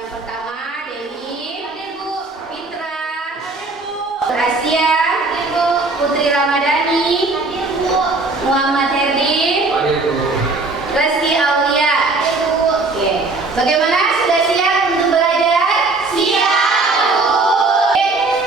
Yang pertama Dewi, hadir Bu. Fitra, hadir Bu. Asia, hadir Bu. Putri Ramadhani, hadir Bu. Muhammad Herdi, hadir Bu. Reski Aulia, hadir Bu. Oke. Bagaimana, sudah siap untuk belajar? Siap Bu.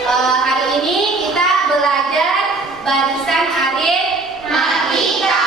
Hari ini kita belajar barisan aritmatika.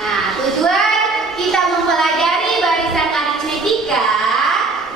Nah, tujuan kita mempelajari barisan aritmatika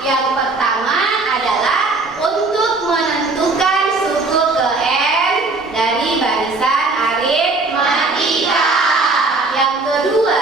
yang pertama adalah untuk menentukan suku ke N dari barisan aritmatika. Yang kedua,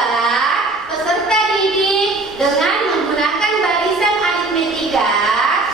peserta didik dengan menggunakan barisan aritmatika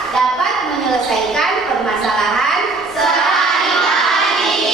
dapat menyelesaikan permasalahan sehari-hari.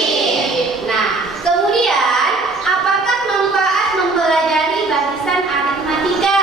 Nah, kemudian apakah manfaat mempelajari barisan aritmatika?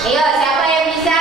Ayo, siapa yang bisa?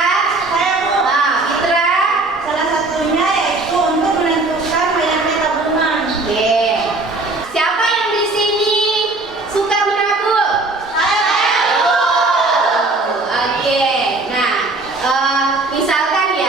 Saya Bu. Nah, Fitra. Salah satunya yaitu untuk menentukan banyaknya tabungan. Oke. Siapa yang di sini suka menabung? Saya Bu. Oke. Nah, misalkan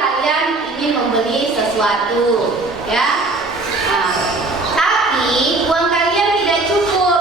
kalian ingin membeli sesuatu, ya. Nah, tapi uang kalian tidak cukup.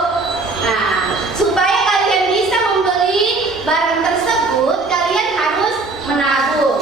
Nah, supaya kalian bisa membeli barang tersebut, kalian harus menabung.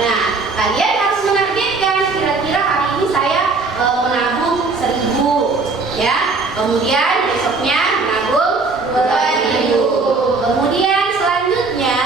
Nah, kalian harus menargetkan kira-kira hari ini saya menabung 1.000, ya. Kemudian besoknya menabung 2.000. Kemudian selanjutnya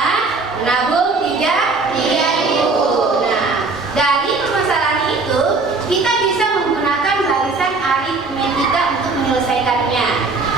menabung 3.000. Nah, dari permasalahan itu kita bisa menggunakan barisan aritmatika untuk menyelesaikannya,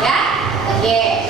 ya. Oke.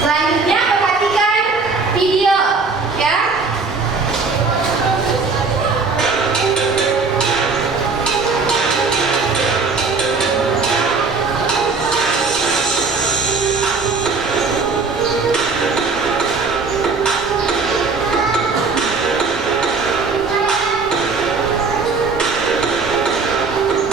Selanjutnya perhatikan video, ya.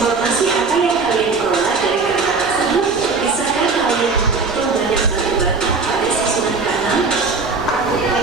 Informasi apa yang kalian peroleh dari kereta tersebut? Bisakah kalian menghitung banyak batu bata pada susunan kanan?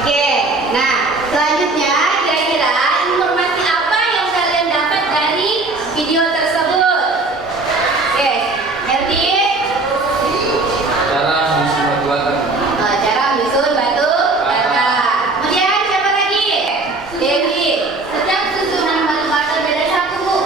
Oke. Nah, selanjutnya kira-kira informasi apa yang kalian dapat dari video tersebut? Oke, Herdi. Cara menyusun batu bata. Cara menyusun batu bata. Kemudian siapa lagi? Dewi. Setiap susunan batu bata beda satu, Bu.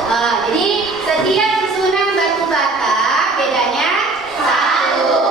Jadi setiap susunan batu bata bedanya satu.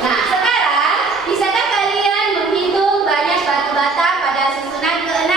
Nah, sekarang bisakah kalian menghitung banyak batu bata pada susunan ke-6?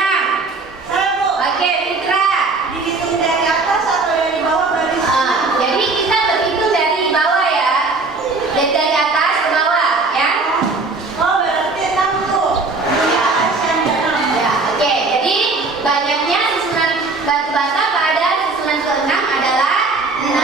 Saya Bu. Oke, Fitra. Dihitung dari atas atau dari bawah baris? Jadi kita berhitung dari bawah, ya. Dari atas ke bawah, ya. Oh, berarti 6 Bu. Ya, saya ada 6. Ya, oke. Jadi banyaknya susunan batu bata pada susunan ke-6 adalah 6.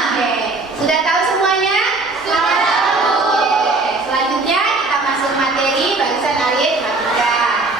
Oke. Sudah tahu semuanya? Sudah tahu. Oke. Selanjutnya kita masuk materi barisan aritmatika.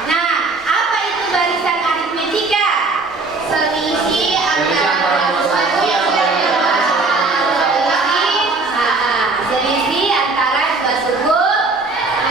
Nah, apa itu barisan aritmatika? Selisih antara sesuatu yang berbeda. Selisih antara dua suku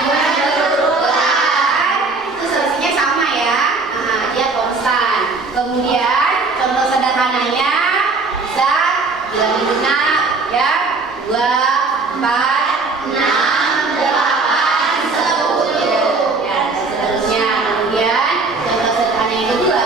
yang berurutan. Itu selisihnya sama, ya. Dia konstan. Kemudian contoh sederhananya bisa bilang genap, ya. 2, 4, 6, 8, 10, ya, dan seterusnya. Kemudian contoh sederhana yang kedua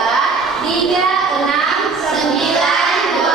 3, 6, 9, 12.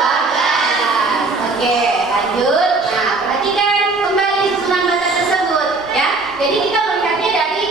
Oke, lanjut. Nah, perhatikan kembali susunan bata tersebut, ya. Jadi kita melihatnya dari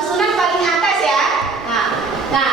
susunan paling atas, ya. Nah,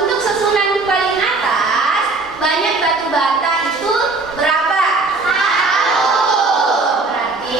untuk susunan paling atas banyak batu bata itu berapa? 1. Berarti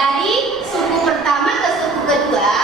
Dari suku pertama ke suku kedua,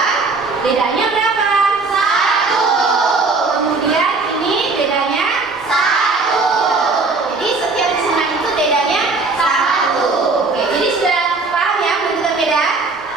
bedanya berapa? 1. Kemudian ini bedanya 1. Jadi setiap susunan itu bedanya 1. Oke, jadi sudah paham ya bentuk beda?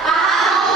Paham.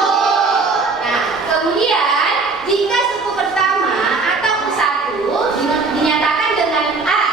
Nah, kemudian jika suku pertama atau satu dinyatakan dengan A,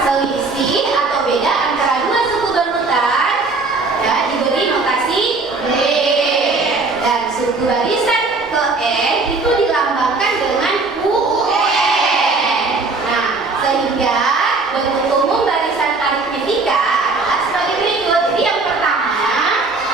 selisih atau beda antara dua suku berurutan, ya, diberi notasi B. Dan suku barisan ke N itu dilambangkan dengan UN. Nah, sehingga bentuk umum barisan aritmetika adalah sebagai berikut. Jadi yang pertama,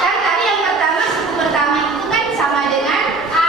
kan tadi yang pertama suku pertama itu kan sama dengan A.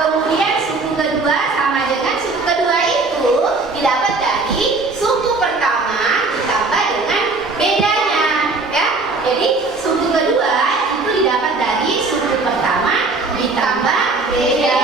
Kemudian suku kedua sama dengan suku kedua itu didapat dari suku pertama ditambah dengan bedanya, ya. Jadi suku kedua itu didapat dari suku pertama ditambah beda.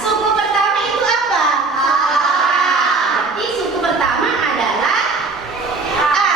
Suku pertama itu apa? A. Jadi suku pertama adalah A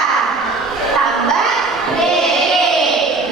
tambah B.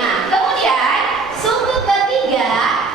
Nah, kemudian suku ketiga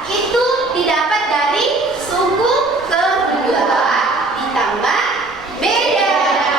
itu didapat dari suku kedua ditambah beda,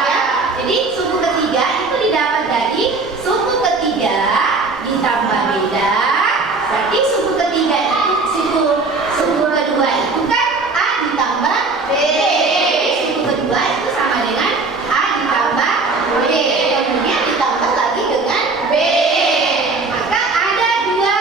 ya. Jadi suku ketiga itu didapat dari suku ketiga ditambah beda. Berarti suku ketiga itu suku kedua itu kan A ditambah B. Suku kedua itu sama dengan A ditambah B. Kemudian ditambah lagi dengan B. Maka ada dua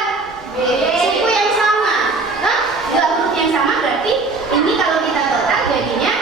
suku yang sama. Nah, dua huruf yang sama berarti ini kalau kita total jadinya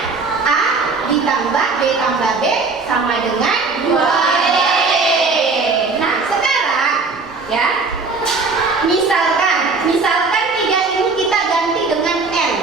A ditambah B tambah B sama dengan 2B. Nah, sekarang ya, misalkan 3 ini kita ganti dengan N,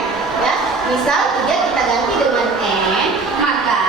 ya. Misal 3 kita ganti dengan N, maka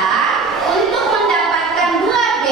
untuk mendapatkan 2B,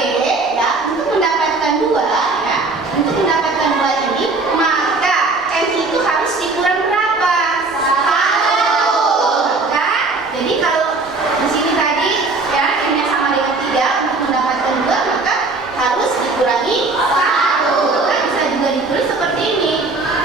ya, untuk mendapatkan 2, ya, untuk mendapatkan 2 ini, maka N itu harus dikurang berapa? 1. Kan? Jadi kalau di sini tadi ya N-nya sama dengan 3, untuk mendapatkan 2 maka harus dikurangi 1. Maka bisa juga ditulis seperti ini.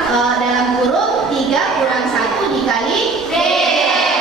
Dalam kurung 3 kurang 1 dikali B.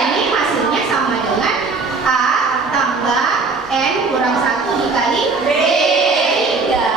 Ini hasilnya sama dengan A tambah N kurang 1 dikali B. Sehingga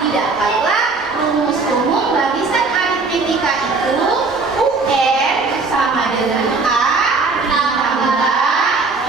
didapatlah rumus umum barisan aritmetika itu UN sama dengan A tambah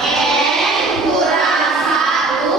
N kurang 1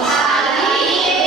dikali B.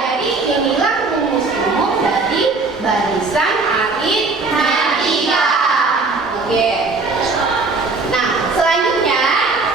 Jadi inilah rumus umum dari barisan aritmetika. Oke. Nah, selanjutnya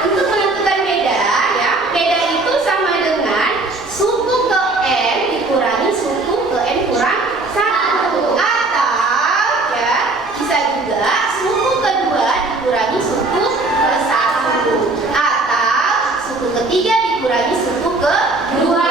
untuk menentukan beda, ya, beda itu sama dengan suku ke N dikurangi suku ke N kurang 1, atau ya bisa juga suku kedua dikurangi suku ke 1, atau suku ketiga dikurangi suku kedua.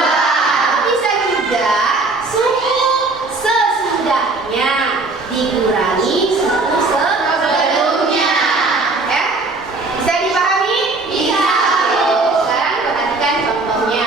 Bisa juga suku sesudahnya dikurangi suku sebelumnya, ya. Bisa dipahami? Bisa. Sekarang perhatikan contohnya.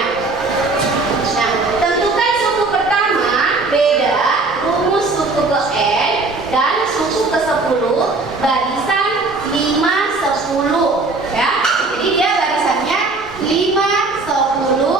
Nah, tentukan suku pertama beda rumus suku ke N dan suku ke 10 barisan 5, 10, ya. Jadi dia barisannya 5, 10,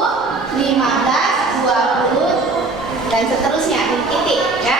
15, 20 dan seterusnya, titik, ya.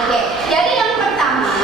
Oke, jadi yang pertama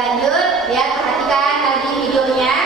lanjut, ya perhatikan tadi videonya,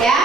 ya.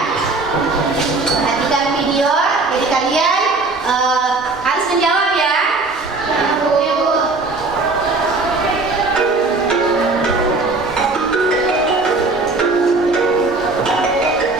Perhatikan video, jadi kalian harus menjawab ya. Oke, Bu.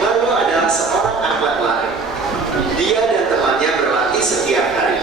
Lalu ada seorang atlet lari. Dia dan temannya berlatih setiap hari.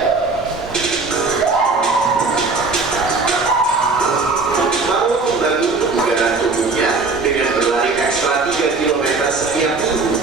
Marlo membagi kebugaran tubuhnya dengan berlari ekstra 3 km setiap minggu.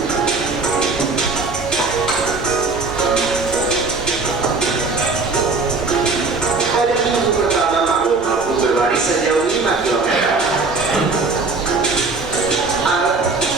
Pada minggu pertama, Marlo mampu berlari sejauh 5 km.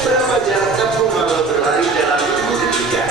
Berapa jarak tempuh Marlo berlari dalam minggu ketiga?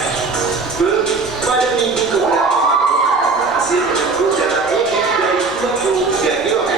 Pada minggu keberapa Marlo akan berhasil menempuh jarak lebih dari 23 km?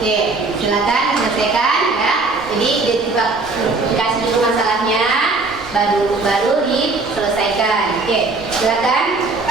Oke, silakan selesaikan ya. Jadi dikasih dulu masalahnya, baru diselesaikan. Oke, silakan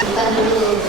buka dulu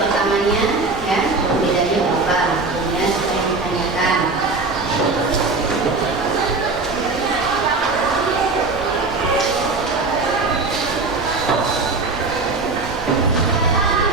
pertamanya ya. Bedanya apa? Kemudian saya ditanyakan.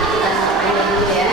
Kita sampai dulu ya.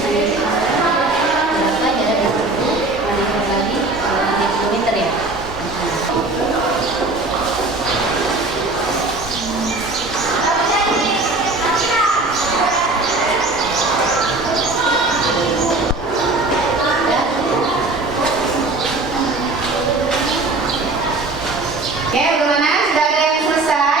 Oke, bagaimana? Sudah ada yang selesai?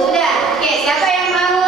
Sudah. Oke, siapa yang mau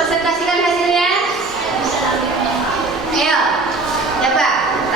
presentasikan hasilnya? Ayo. Siapa?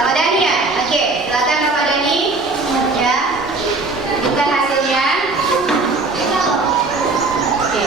Ramadhani ya? Oke, silakan Ramadhani. Ya. Tunjukkan hasilnya. Oke.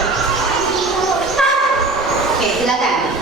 Oke, silakan.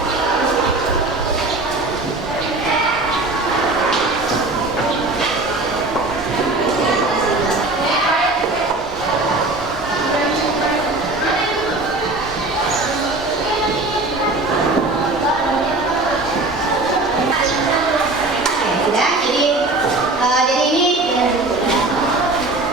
Sudah,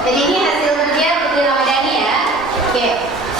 jadi ini hasil kerja Putri Ramadhani ya. Oke.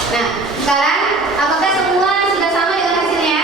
Nah, sekarang apakah semua sudah sama dengan hasilnya?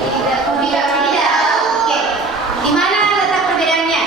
Tidak. Oke. Di mana letak perbedaannya?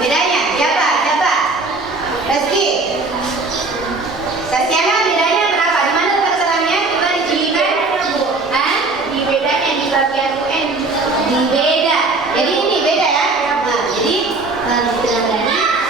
Bedanya. Siapa? Reski. Tatiana, bedanya berapa? Di mana letak kesalahannya? Coba ditunjukkan. Hah? Di bedanya di bagian UN. Di beda. Jadi ini beda ya. Nah, jadi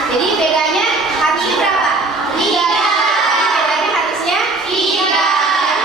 jadi bedanya harusnya berapa? 3. Bedanya harusnya 3.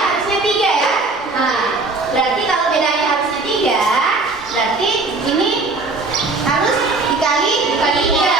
Harusnya 3 ya. Nah, berarti kalau bedanya harusnya 3, berarti ini harus dikali 3.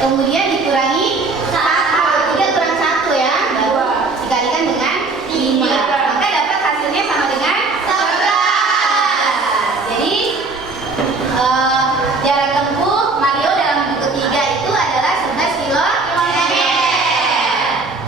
Kemudian dikurangi 1. 3 kurang 1 ya. Baru dikalikan dengan 5. Maka dapat hasilnya sama dengan 11. Jadi jarak tempuh Mario dalam minggu ketiga itu adalah 11 km.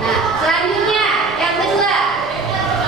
Nah, selanjutnya yang kedua,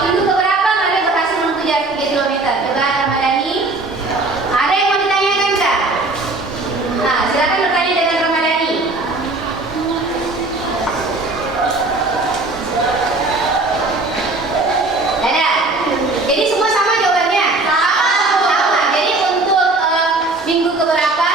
minggu keberapa Mario berhasil menempuh jarak 3 km? Coba Ramadhani, ada yang mau ditanyakan nggak? Nah, silakan bertanya dengan Ramadhani. Dadah. Jadi semua sama jawabannya? Sama. Jadi untuk minggu keberapa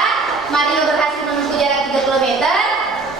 Mario berhasil menempuh jarak 3 km?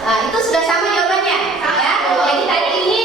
Nah, itu sudah sama jawabannya. Ya. Jadi tadi ini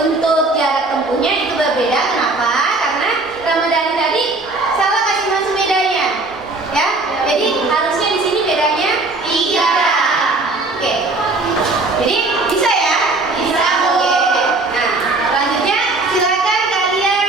untuk jarak tempuhnya itu berbeda. Kenapa? Karena Ramadhani tadi salah kasih masuk bedanya. Ya. Jadi harusnya di sini bedanya 3. Oke. Jadi bisa ya? Bisa. Oke. Nah, selanjutnya silakan kalian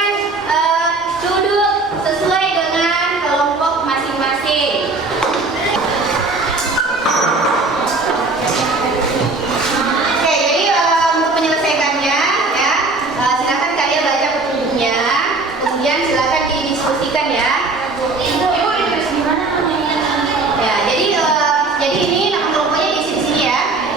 duduk sesuai dengan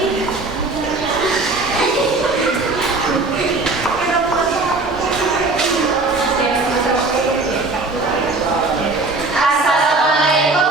Assalamualaikum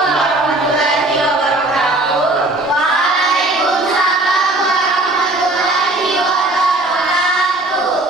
warahmatullahi wabarakatuh. Waalaikumsalam warahmatullahi wabarakatuh.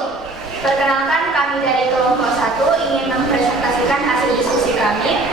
Perkenalkan, kami dari kelompok 1 ingin mempresentasikan hasil diskusi kami.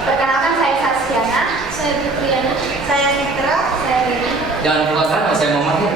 Perkenalkan, saya Sasyana. Saya Fitriana. Saya Mitra. Saya Rini. Jangan lupa saya Muhammad.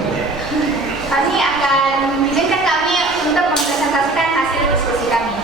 Kami akan mengizinkan kami untuk mempresentasikan hasil diskusi kami.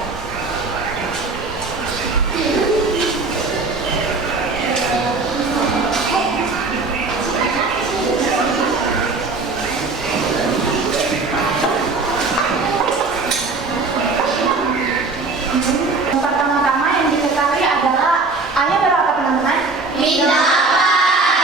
Pertama-tama yang diketahui adalah A-nya berapa, teman-teman? 8.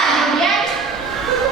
Kemudian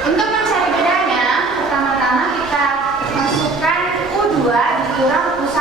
untuk mencari bedanya, pertama-tama kita masukkan U2 dikurang U1.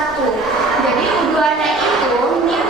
Jadi U2-nya itu min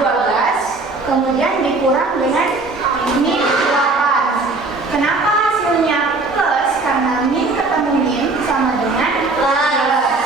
12, kemudian dikurang dengan min 8. Kenapa hasilnya plus? Karena min ketemu min sama dengan plus.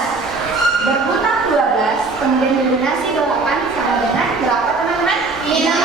Berputar 12, kemudian dilunasi 8 sama dengan berapa, teman-teman? Min 4.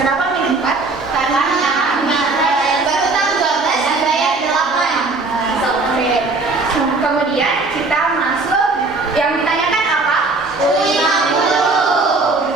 Kenapa min 4? Karena berputar 12 dibayar 8. Oke. Kemudian kita masuk, yang ditanyakan apa? U50.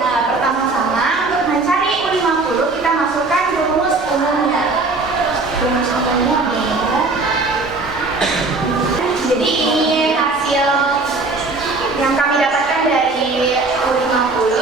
Nah, pertama-tama untuk mencari U50 kita masukkan rumus umumnya. Rumus umumnya adalah, jadi ini hasil yang kami dapatkan dari U50.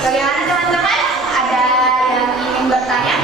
Bagaimana, teman-teman? Ada yang ingin bertanya?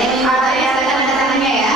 Ada yang ada tangannya ya?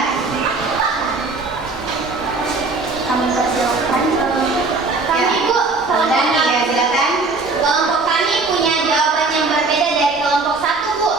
Kami persilakan. Kami Bu, dan ya silakan. Kelompok kami punya jawaban yang berbeda dari kelompok 1, Bu.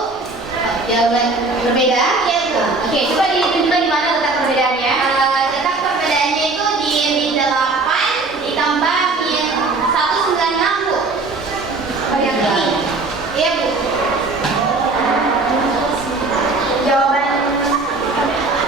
Jawaban berbeda? Iya, Bu. Oke, coba ditunjukkan di mana letak perbedaannya. Letak perbedaannya itu di min 8 ditambah min 196, Bu. Oh, yang ini. Iya, Bu.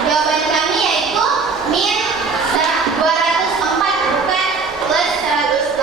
Jawaban kami yaitu min 204, bukan plus 188.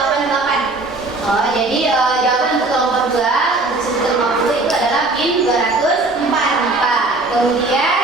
Oh, jadi jawaban untuk kelompok 2 untuk sudut 50 itu adalah min 204. Kemudian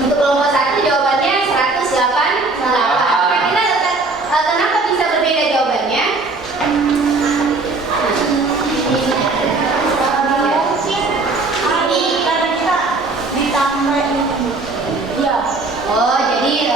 untuk kelompok 1 jawabannya 188. Kira-kira kenapa bisa berbeda jawabannya? Ini karena kita ditambah ini. Iya. Oh, jadi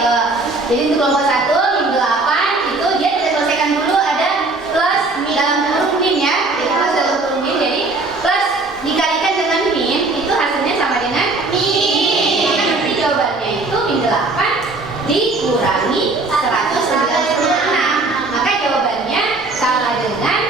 untuk kelompok 1 min 8 itu dia kita selesaikan dulu ada plus dalam kurung min ya. Jadi plus dalam kurung min, jadi plus dikalikan dengan min itu hasilnya sama dengan min. Maka nanti jawabannya itu min 8 dikurangi 196. Maka jawabannya sama dengan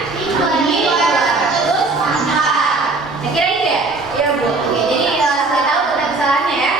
min 204. Nah, kira itu ya? Iya, Bu. Oke, jadi sudah tahu tentang kesalahannya ya.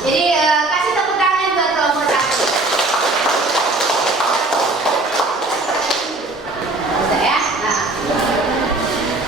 Jadi kasih tepuk tangan buat kelompok 1. Bisa ya? Nah.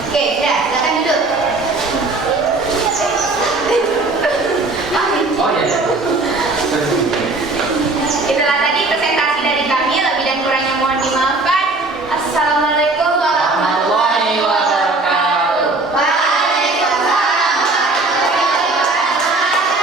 Oke, sudah, silakan duduk. Oh iya. Itulah tadi presentasi dari kami, lebih dan kurangnya mohon dimaafkan. Assalamualaikum warahmatullahi wabarakatuh. Waalaikumsalam warahmatullahi wabarakatuh.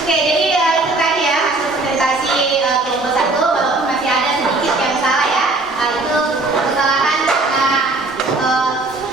Oke, jadi itu tadi ya hasil presentasi kelompok 1, walaupun masih ada sedikit yang salah ya. Itu kesalahan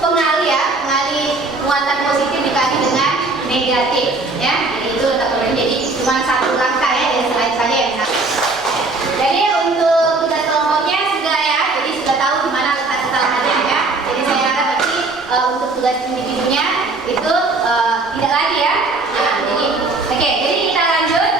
pengali ya, pengali muatan positif dikali dengan negatif ya. Jadi itu letak perbedaannya. Jadi cuma satu langkah ya, dan selain saja yang salah. Jadi untuk tugas kelompoknya sudah ya, jadi sudah tahu di mana letak kesalahannya ya. Jadi saya harap nanti untuk tugas individunya itu tidak lagi ya. Nah, jadi kita lanjut.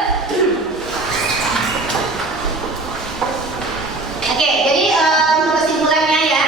Oke, jadi untuk kesimpulannya ya,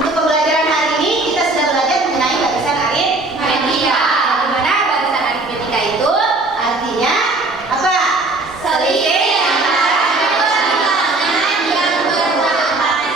untuk pembelajaran hari ini kita sudah belajar mengenai barisan aritmetika. Dimana barisan aritmetika itu artinya apa? Selisih antara kedua bilangan yang bersamaan.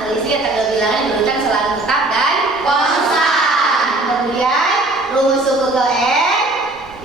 Selisih antara kalau bilangan diberikan selalu tetap dan konstan. Kemudian rumus suku ke N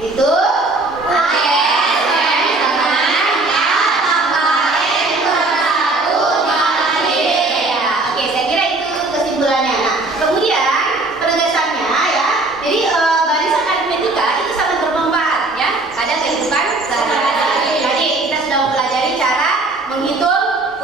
itu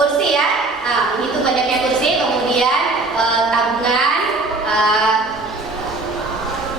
kursi ya, menghitung banyaknya kursi, kemudian tabungan.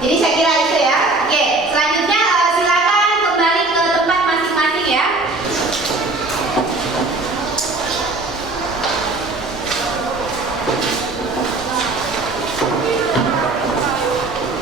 Jadi saya kira itu ya. Oke, selanjutnya silakan kembali ke tempat masing-masing ya.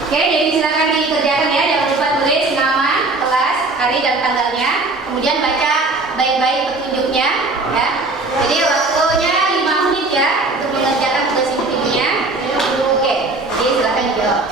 Oke, jadi silakan dikerjakan ya. Jangan lupa tulis nama, kelas, hari dan tanggalnya. Kemudian baca baik-baik petunjuknya ya. Jadi waktunya 5 menit ya untuk mengerjakan tugas individunya. Oke, jadi silakan dijawab.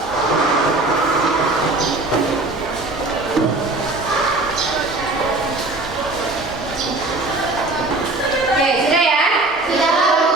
Oke, sudah ya? Sudah.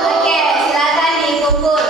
Oke, silakan dikumpul.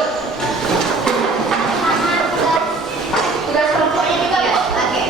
Tugas kelompoknya juga ya? Oke.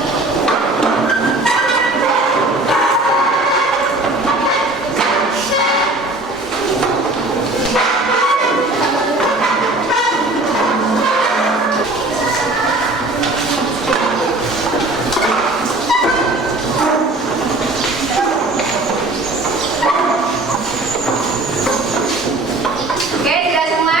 Oke, sudah semua?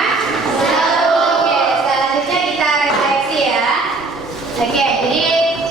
Oke, selanjutnya kita refleksi ya. Oke, jadi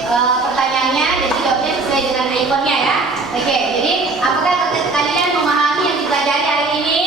pertanyaannya dan jawabnya sesuai dengan ikonnya ya. Oke, jadi apakah kalian memahami yang dipelajari hari ini?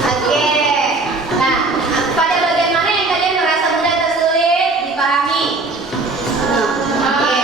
Oke. Nah, pada bagian mana yang kalian merasa mudah atau sulit dipahami? Oke.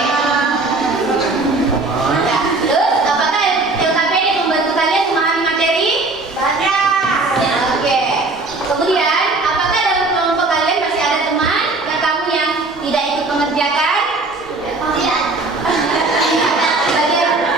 Ya, terus apakah LKPD membantu kalian memahami materi? Oke. Kemudian, apakah dalam kelompok kalian masih ada teman kamu yang tidak ikut mengerjakan?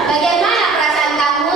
Bagaimana perasaan kamu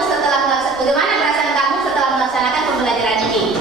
setelah melaksanakan pembelajaran ini?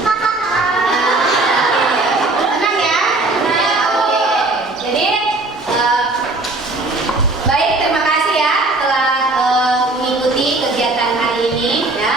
Tenang ya. Oke. Jadi baik, terima kasih ya telah mengikuti kegiatan hari ini ya.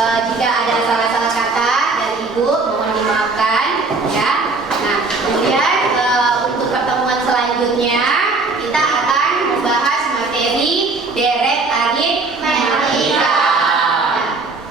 Jika ada salah-salah kata dari Ibu mohon dimaafkan ya. Nah, kemudian untuk pertemuan selanjutnya kita akan membahas materi deret aritmetika.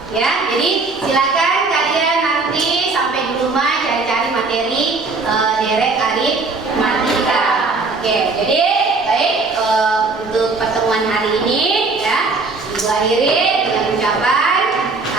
Ya, jadi silakan kalian nanti sampai di rumah cari-cari materi deret aritmetika. Oke, jadi baik untuk pertemuan hari ini ya, Ibu akhiri dengan ucapan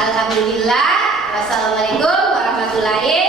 alhamdulillah. Wassalamualaikum warahmatullahi